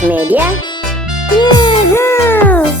Bias Media. Yuhuu.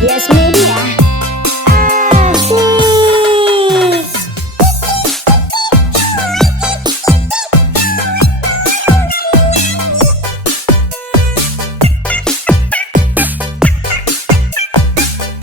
Bias Media. Asyik.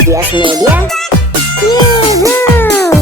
Bias Media. Yuhuu.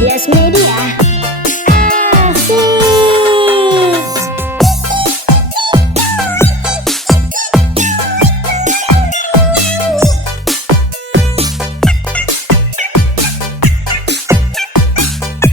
Bias Media. Asyik.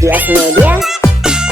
Bias Media.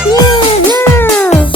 Yuhuu.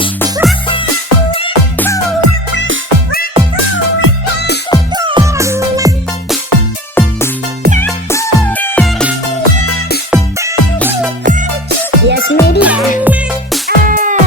Bias Media.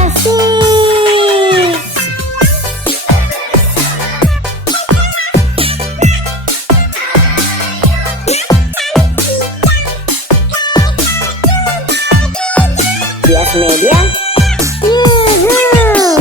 Asyik. Bias Media. Yuhuu.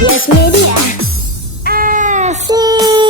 Bias Media. Asyik.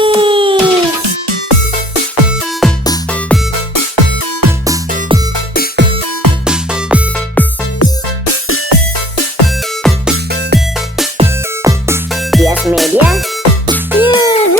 Bias Media. Yuhuu.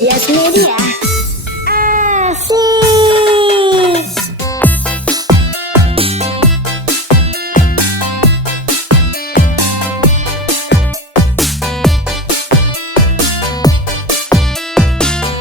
Bias Media. Asyik.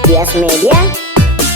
Bias Media.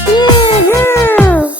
Yuhuu.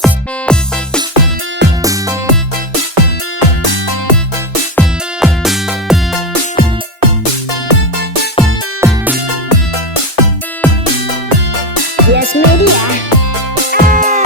Bias Media.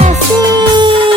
Asyik.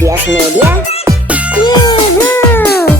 Bias Media. Yuhuu.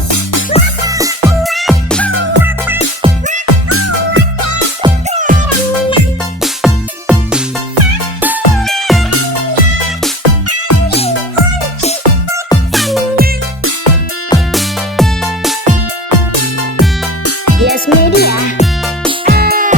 Bias Media.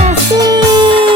Asyik.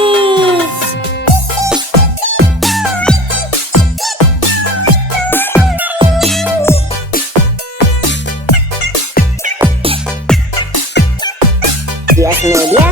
Bias Media.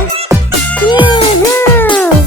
Yuhuu.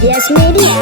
Bias Media.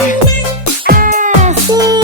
Asyik.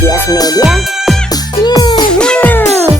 Bias Media. Yuhuu.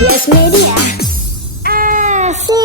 Bias Media. Asyik.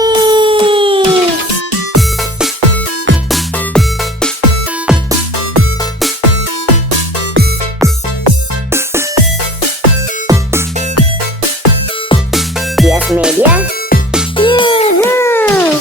Bias Media. Yuhuu.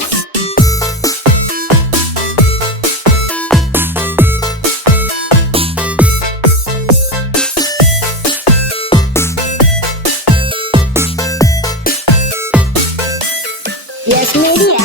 Bias Media.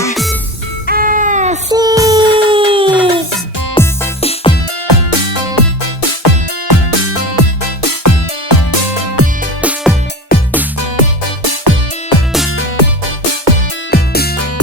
Asyik.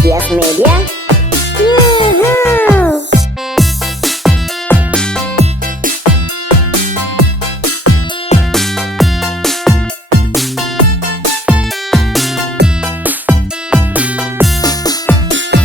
Bias Media. Yuhuu.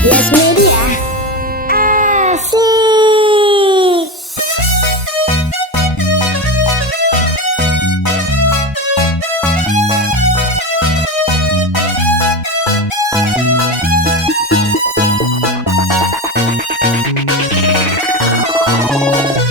Bias Media. Asyik.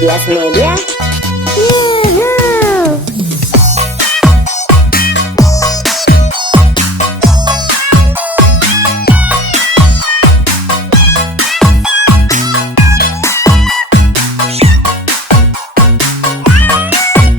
Bias Media. Yuhuu.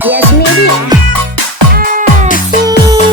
Bias Media. Asyik.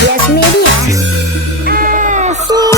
Bias Media. Asyik.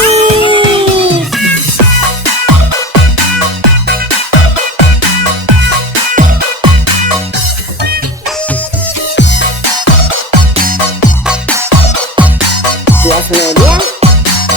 Bias Media.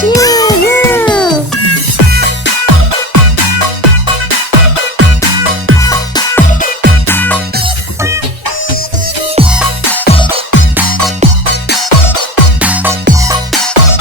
Yuhuu.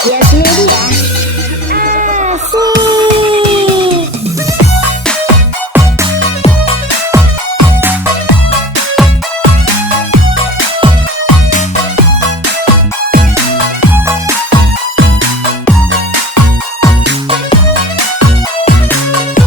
Bias Media. Asyik.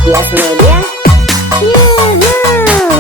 Bias Media. Yuhuu.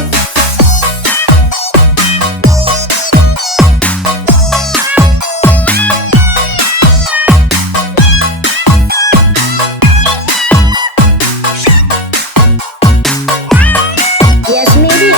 Bias Media.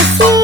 Asyik.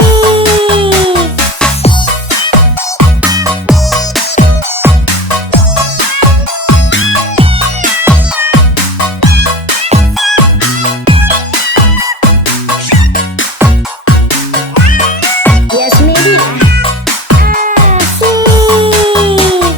Bias Media. Asyik.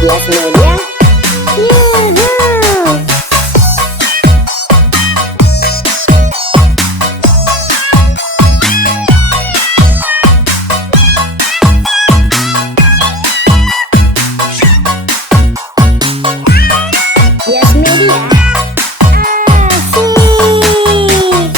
Bias Media. Yuhuu. Bias Media. Asyik.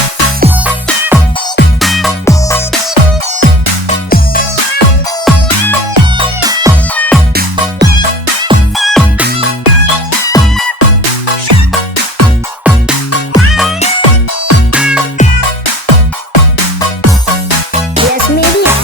Bias Media.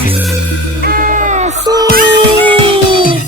Asyik.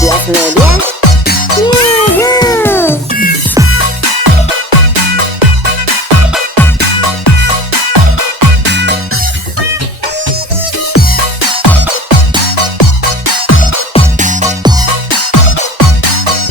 Bias Media. Yuhuu.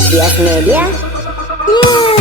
Bias Media. Yuhuu.